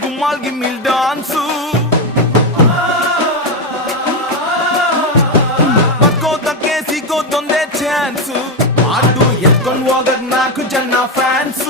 Gumal gimil dansu Bakota kesi go donde chance Adu etkon wagad naku janna fans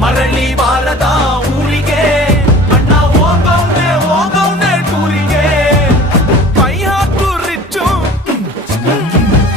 Marali barada urige Anna hogavne tourige Pai haku richu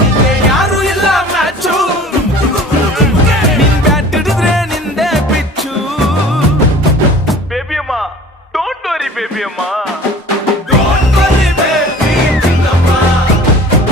Inge yaru illa matchu Nin bat hididre ninde pitchu Baby amma, don't worry baby amma. Don't worry baby chinnamma.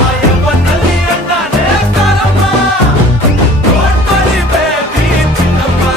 Ayavanalli andane karamma. Don't worry baby chinnamma.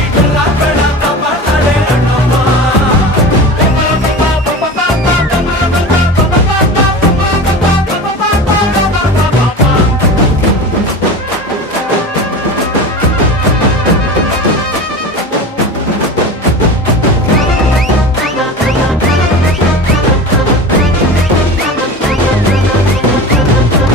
Igalla peda tapadale annamma.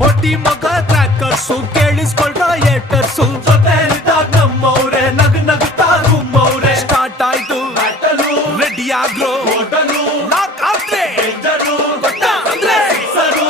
ಹೊಟ್ಟಿ ಮಗ crackers ಕೇಳಿಸ್ಕೊಳ್ರ ಏಟರ್ಸು ಜೊತೆಲಿದ್ದಾಗ ನಮ್ಮವ್ರೆ ನಗ್ತಾ ಗುಮ್ಮವ್ರೆ start ಆಯ್ತು ready agro lock ಆದ್ರೆ ಗೊತ್ತ ಅಂದ್ರೆ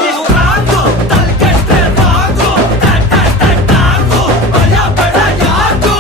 ಇಷ್ಟ್ರಾಂಗು, ತಲ್ಕೆಟ್ರೆ Raghu, tag, ಭಯ ಬೇಡ ಯಾಕು.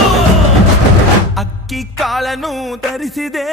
ಅಕ್ಕಿ ಕಾಳನು ತರಿಸಿದೆ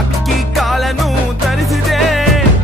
ಅಕ್ಕಿ ಕಾಳನು ತರಿಸಿದೆ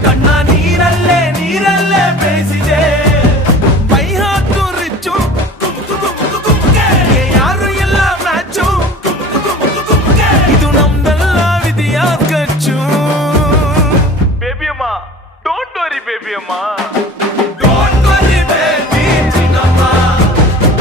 ಕಣ್ಣ ನೀರಲ್ಲೇ ಬೇಯಿಸಿದೆ ಬೈ ಹಾಕು ರಿಚ್ಚು ಯಾರು ಇಲ್ಲ ಮ್ಯಾಚು ಇದು ನಮ್ದೆಲ್ಲ ವಿಧಿಯ ಖರ್ಚು ಬೇಬಿ ಅಮ್ಮ ಡೋಂಟ್ ವರಿ ಬೇಬಿ ಅಮ್ಮ ಡೋಂಟ್ ವರಿ ಬೇಬಿ ಚಿನ್ನಮ್ಮ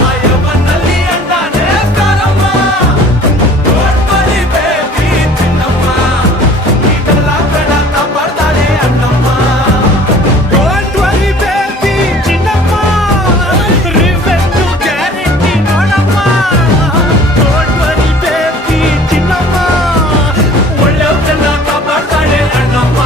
ಅಯ್ಯಮ್ಮನಲ್ಲಿ ಅಂದಾನೆ ಕಾರಮ್ಮ ಡೋಂಟ್ ವರಿ ಬೇಬಿ ಚಿನ್ನಮ್ಮ ಇದೆಲ್ಲ ಬೇಡ ತಪ್ಪಡ್ತಾಳೆ ಅಣ್ಣಮ್ಮ ಡೋಂಟ್ ವರಿ ಬೇಬಿ ಚಿನ್ನಮ್ಮ ರಿವೆಂಜು ಗ್ಯಾರಂಟಿ ನೋಡಮ್ಮ ಡೋಂಟ್ ವರಿ ಬೇಬಿ ಚಿನ್ನಮ್ಮ ಒಳ್ಳೆಯವ್ರನ್ನ ತಪ್ಪಡ್ತಾಳೆ ಅಣ್ಣಮ್ಮ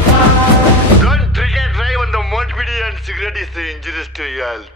Don't drink and drive on the Montpellier and cigarette is injurious to your health.